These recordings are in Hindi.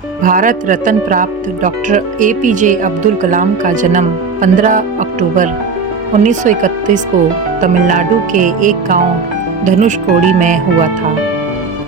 भारत रत्न प्राप्त डॉक्टर एपीजे अब्दुल कलाम का जन्म 15 अक्टूबर 1931 को तमिलनाडु के एक गांव धनुषकोडी में हुआ था।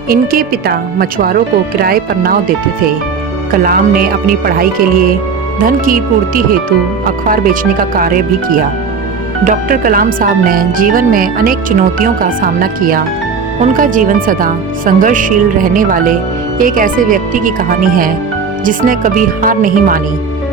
इनके पिता मछुआरों को किराए पर नाव देते थे। कलाम ने अपनी पढ़ाई के लिए धन की पूर्ति हेतु अखबार बेचने का कार्य भी किया। डॉक्टर कलाम साहब ने जीवन में अनेक चुनौतियों का सामना किया। उनका जीवन सदा संघर्षशील रहने वाले एक ऐसे व्यक्ति की कहानी है जिसने कभी हार नहीं मानी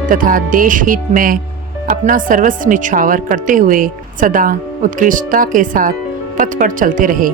तथा देश हित में अपना सर्वस्व निछावर करते हुए सदा उत्कृष्टता के साथ पथ पर चलते रहे।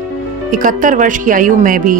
71 वर्ष की आयु में भी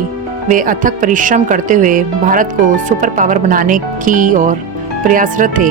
वे अथक परिश्रम करते हुए भारत को सुपर पावर बनाने की ओर प्रयासरत थे।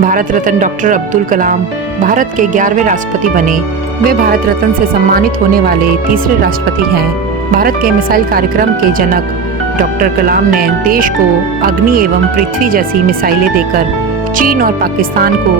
भारत रत्न डॉक्टर अब्दुल कलाम भारत के 11वें राष्ट्रपति बने। वे भारत रत्न से सम्मानित होने वाले तीसरे राष्ट्रपति हैं। भारत के मिसाइल कार्यक्रम के जनक डॉक्टर कलाम ने देश को अग्नि एवं पृथ्वी जैसी मिसाइलें देकर चीन और पाकिस्तान को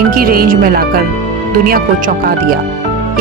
इनकी रेंज में लाकर दुनिया को चौंका दिया।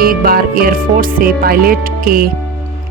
एक बार एयरफोर्स से पायलट के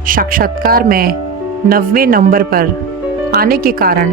साक्षात्कार में 90वें नंबर पर आने के कारण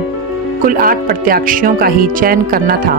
कुल 8 प्रत्याशियों का ही चयन करना था।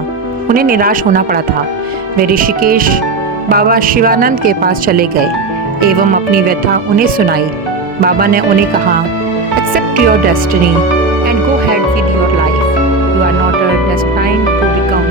उन्हें निराश होना पड़ा था। वे ऋषिकेश बाबा शिवानंद के पास चले गए एवं अपनी व्यथा उन्हें सुनाई। बाबा ने उन्हें कहा, accept your destiny and go head with your life. You are not destined to become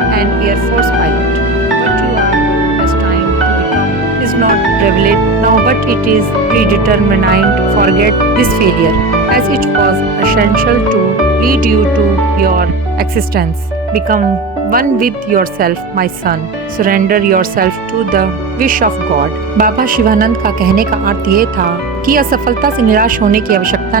an air force pilot. What you are destined to become is not revealed now, but it is predetermined. Forget this failure, as it was essential to lead you to your existence. Become one with yourself, my son. Surrender yourself to the wish of God. बाबा शिवानंद का कहने का अर्थ ये था कि असफलता से निराश होने की आवश्यकता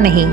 नहीं।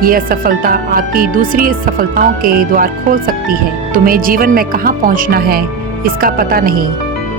ये असफलता आपकी दूसरी सफलताओं के द्वार खोल सकती है। तुम्हें जीवन में कहाँ पहुँचना है इसका पता नहीं।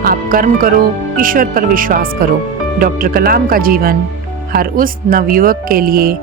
आप कर्म करो, ईश्वर पर विश्वास करो। डॉक्टर कलाम का जीवन हर उस नवयुवक के लिए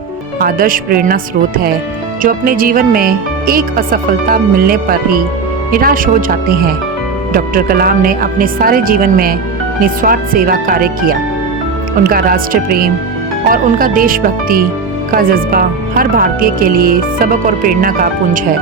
आदर्श प्रेरणा स्रोत है जो अपने जीवन में एक असफलता मिलने पर ही निराश हो जाते हैं। डॉक्टर कलाम ने अपने सारे जीवन में निस्वार्थ सेवा कार्य किया। उनका राष्ट्र प्रेम और उनका देशभक्ति का जज्बा हर भारतीय के लिए सबक और प्रेरणा का पुंज है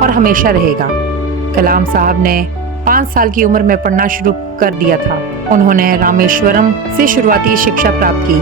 और हमेशा रहेगा। कलाम साहब ने 5 साल की उम्र में पढ़ना शुरू कर दिया था। उन्होंने रामेश्वरम से शुरुआती शिक्षा प्राप्त की।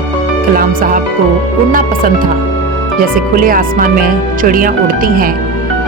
कलाम साहब को उड़ना पसंद था। जैसे खुले आसमान में चिड़ियाँ उड़ती हैं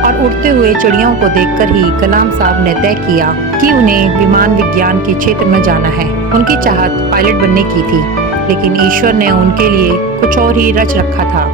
और उड़ते हुए चिड़ियों को देखकर ही कलाम साहब ने तय किया कि उन्हें विमान विज्ञान के क्षेत्र में जाना है। उनकी चाहत पायलट बनने की थी, लेकिन ईश्वर ने उनके लिए कुछ और ही रच रखा था।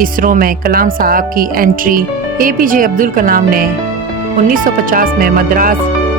इसरो में कलाम साहब की एंट्री एपीजे अब्दुल कलाम ने 1950 में मद्रास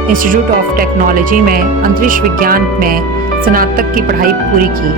इंस्टीट्यूट ऑफ टेक्नोलॉजी में अंतरिक्ष विज्ञान में स्नातक की पढ़ाई पूरी की।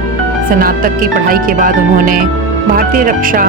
स्नातक की पढ़ाई के बाद उन्होंने भारतीय रक्षा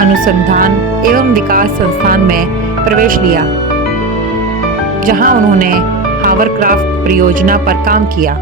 अनुसंधान एवं विकास संस्थान में प्रवेश लिया, जहां उन्होंने हावरक्राफ्ट परियोजना पर काम किया।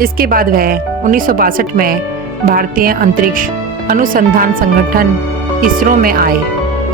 इसके बाद वह 1962 में भारतीय अंतरिक्ष अनुसंधान संगठन इसरो में आए।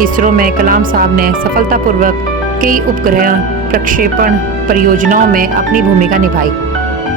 इसरो में कलाम साहब ने सफलतापूर्वक कई उपग्रह प्रक्षेपण परियोजनाओं में अपनी भूमिका निभाई।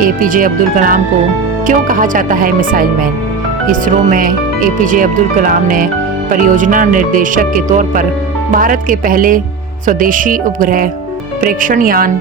एपीजे अब्दुल कलाम को क्यों कहा जाता है मिसाइल मैन? इसरो में एपीजे अब्दुल कलाम ने परियोजना निर्देशक के तौर पर भारत के पहले स्वदेशी उपग्रह प्रेक्षण यान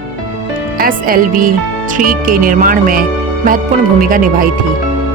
SLV-3 के निर्माण में महत्वपूर्ण भूमिका निभाई थी।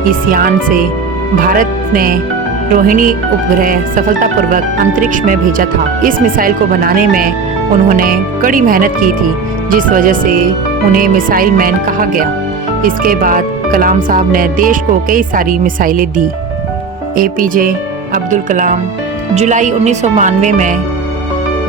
इस यान से भारत ने रोहिणी उपग्रह सफलतापूर्वक अंतरिक्ष में भेजा था। इस मिसाइल को बनाने में उन्होंने कड़ी मेहनत की थी, जिस वजह से उन्हें मिसाइल मैन कहा गया। इसके बाद कलाम साहब ने देश को कई सारी मिसाइलें दी। एपीजे अब्दुल कलाम जुलाई 1992 में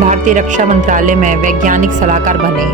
भारतीय रक्षा मंत्रालय में वैज्ञानिक सलाहकार बने।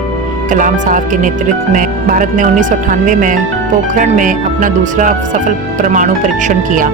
कलाम साहब के नेतृत्व में भारत ने 1998 में पोखरण में अपना दूसरा सफल परमाणु परीक्षण किया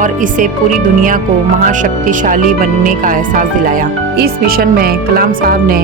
और इससे पूरी दुनिया को महाशक्तिशाली बनने का एहसास दिलाया। इस मिशन में कलाम साहब ने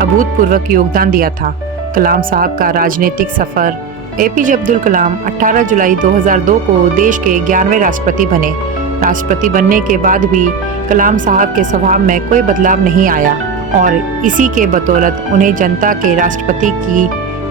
अभूतपूर्व योगदान दिया था। कलाम साहब का राजनीतिक सफर। एपीजे अब्दुल कलाम 18 जुलाई 2002 को देश के 11वें राष्ट्रपति बने। राष्ट्रपति बनने के बाद भी कलाम साहब के स्वभाव में कोई बदलाव नहीं आया और इसी के बदौलत उन्हें जनता के राष्ट्रपति की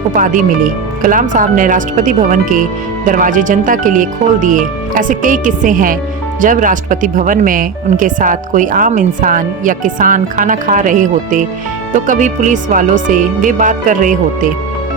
उपाधि मिली। कलाम साहब ने राष्ट्रपति भवन के दरवाजे जनता के लिए खोल दिए। ऐसे कई किस्से हैं जब राष्ट्रपति भवन में उनके साथ कोई आम इंसान या किसान खाना खा रहे होते तो कभी पुलिस वालों से वे बात कर रहे होते।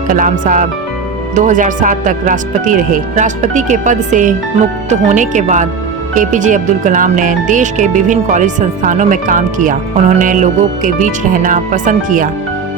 कलाम साहब 2007 तक राष्ट्रपति रहे। राष्ट्रपति के पद से मुक्त होने के बाद एपीजे अब्दुल कलाम ने देश के विभिन्न कॉलेज संस्थानों में काम किया। उन्होंने लोगों के बीच रहना पसंद किया।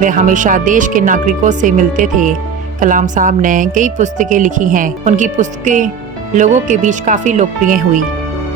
वे हमेशा देश के नागरिकों से मिलते थे। कलाम साहब ने कई पुस्तकें लिखी हैं। उनकी पुस्तकें लोगों के बीच काफ़ी लोकप्रिय हुई।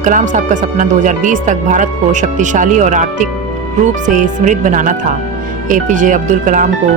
कलाम साहब का सपना 2020 तक भारत को शक्तिशाली और आर्थिक रूप से समृद्ध बनाना था। एपीजे अब्दुल कलाम को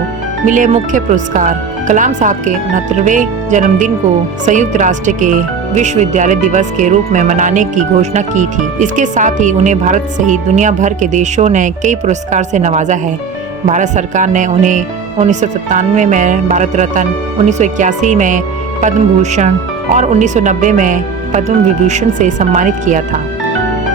मिले मुख्य पुरस्कार। कलाम साहब के 69वें जन्मदिन को संयुक्त राष्ट्र के विश्वविद्यालय दिवस के रूप में मनाने की घोषणा की थी। इसके साथ ही उन्हें भारत सहित दुनिया भर के देशों ने कई पुरस्कार से नवाजा है। भारत सरकार ने उन्हें 1997 में भारत रत्न, 1981 में पद्म भूषण और 1990 में पद्म विभूषण से सम्मानित किया था।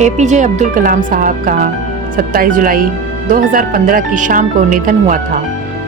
एपीजे अब्दुल कलाम साहब का 27 जुलाई 2015 की शाम को निधन हुआ था।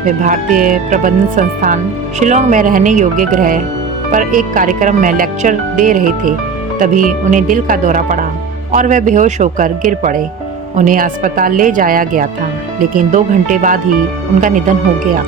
वे भारतीय प्रबंधन संस्थान शिलोंग में रहने योग्य ग्रह पर एक कार्यक्रम में लेक्चर दे रहे थे। तभी उन्हें दिल का दौरा पड़ा और वे बेहोश होकर गिर पड़े। उन्हें अस्पताल ले जाया गया था, लेकिन 2 घंटे बाद ही उनका निधन हो गया।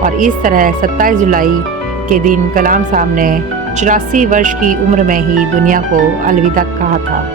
और इस तरह 27 जुलाई के दिन कलाम साहब ने 84 वर्ष की उम्र में ही दुनिया को अलविदा कहा था।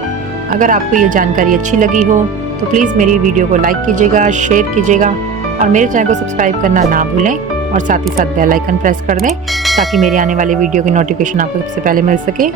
अगर आपको ये जानकारी अच्छी लगी हो तो प्लीज़ मेरी वीडियो को लाइक कीजिएगा, शेयर कीजिएगा और मेरे चैनल को सब्सक्राइब करना ना भूलें और साथ ही साथ बेल आइकन प्रेस कर दें ताकि मेरे आने वाले वीडियो की नोटिफिकेशन आपको सबसे पहले मिल सके।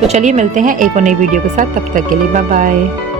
तो चलिए मिलते हैं एक और नई वीडियो के साथ। तब तक के लिए बाय बाय।